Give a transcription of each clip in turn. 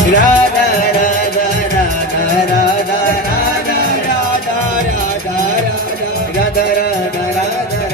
Radha Radha Radha Radha Radha Radha Radha Radha Radha Radha Radha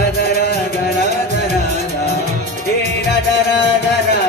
Radha Radha Radha Radha He Radha Radha Radha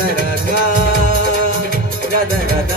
Radha Radha Radha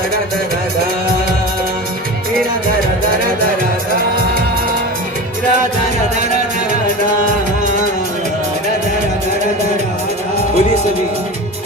Radha Radha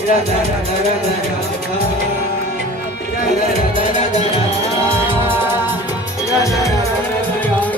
Radha Radha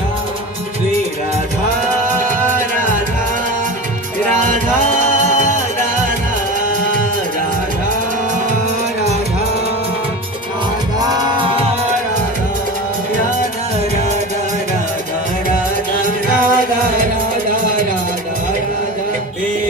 Radha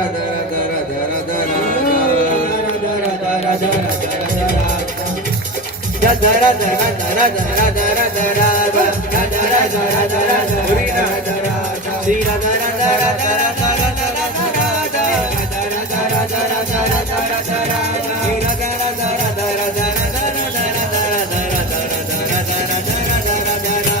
Radha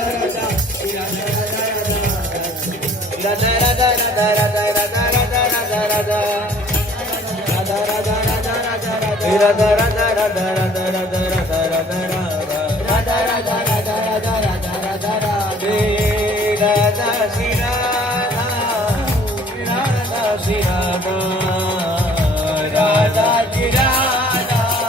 Radha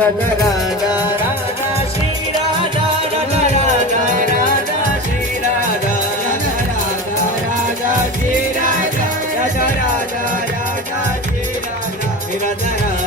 Radha Radha Radha Shri Radha Radha Radha Radha Shri Radha Radha Radha Radha Shri Radha Radha Radha Radha Shri Radha Radha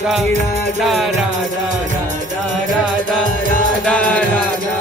Radha Radha Radha Radha Radha Radha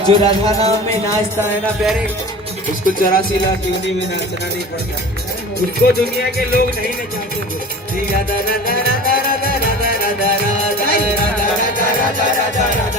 जो राधा नाम में नाचता है ना प्यारे, उसको 84 lakh uni में नाचना नहीं पड़ता, उसको दुनिया के लोग नहीं नचाते। राधा राधा राधा राधा राधा राधा राधा हे राधा राधा राधा राधा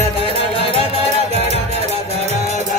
राधा राधा राधा राधा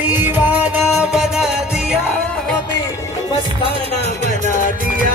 दीवाना बना दिया हमें, मस्ताना बना दिया,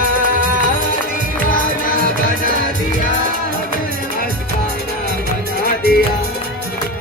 दीवाना बना दिया हमें, मस्ताना बना दिया।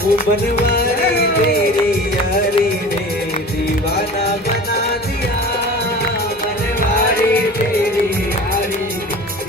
वो बनवारी तेरी यारी ने दीवाना बना दिया, बनवारी तेरी यारी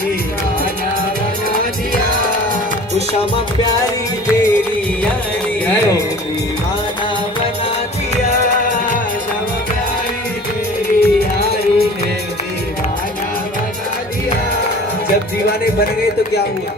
दीवाना बना दिया। वो श्यामा प्यारी तेरी यारी दीवाना बना दिया, श्यामा प्यारी तेरी यारी ने दीवाना बना दिया। जब दीवाने बन गए तो क्या हुआ?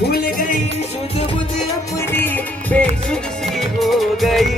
भूल गई सुध बुध अपनी, बेसुध सी हो गई,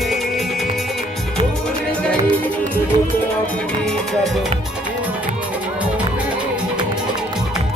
भूल गई सुध बुध अपनी सब,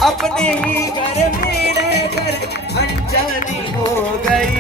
अपने ही घर में रहकर अनजानी हो गई,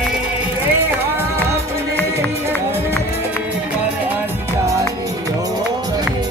अपने ही घर में रहकर अनजानी हो गई।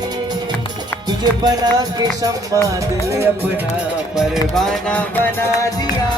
तुझे बना के शम्मा दिल अपना परवाना बना दिया,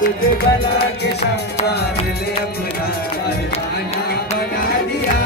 तुझे बना के शम्मा दिल अपना परवाना बना दिया।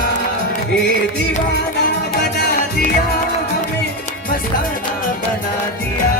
ये दीवाना बना दिया हमें, मस्ताना बना दिया,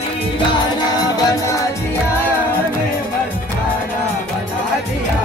दीवाना बना दिया हमें, मस्ताना बना दिया।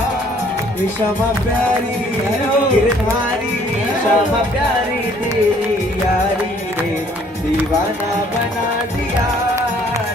श्यामा प्यारी गिरधारी, श्यामा प्यारी तेरी यारी रे दीवाना बना दिया,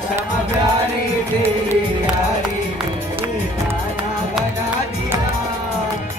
श्यामा प्यारी तेरी यारी दीवाना बना दिया।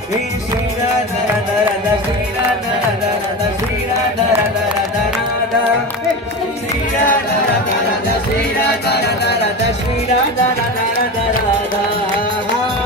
श्री राधा राधा श्री राधा राधा श्री राधा राधा राधा राधा, श्री राधा राधा श्री राधा राधा श्री राधा राधा राधा राधा,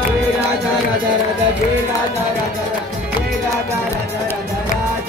श्री राधा राधा राधा श्री राधा राधा श्री राधा राधा राधा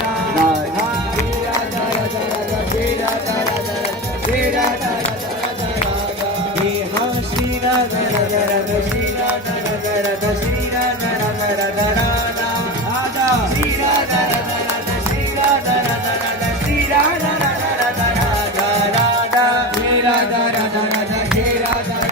राधा, श्री राधा राधा राधा श्री राधा राधा श्री राधा राधा राधा राधा। हे हाँ Shri Radha Radha Radha Shri Radha Radha Radha Shri Radha Radha Radha Radha, Shri Radha Radha Radha Shri Radha Radha Radha Shri Radha Radha Radha Radha Radha, Shri Radha Radha Radha Shri Radha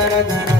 da da da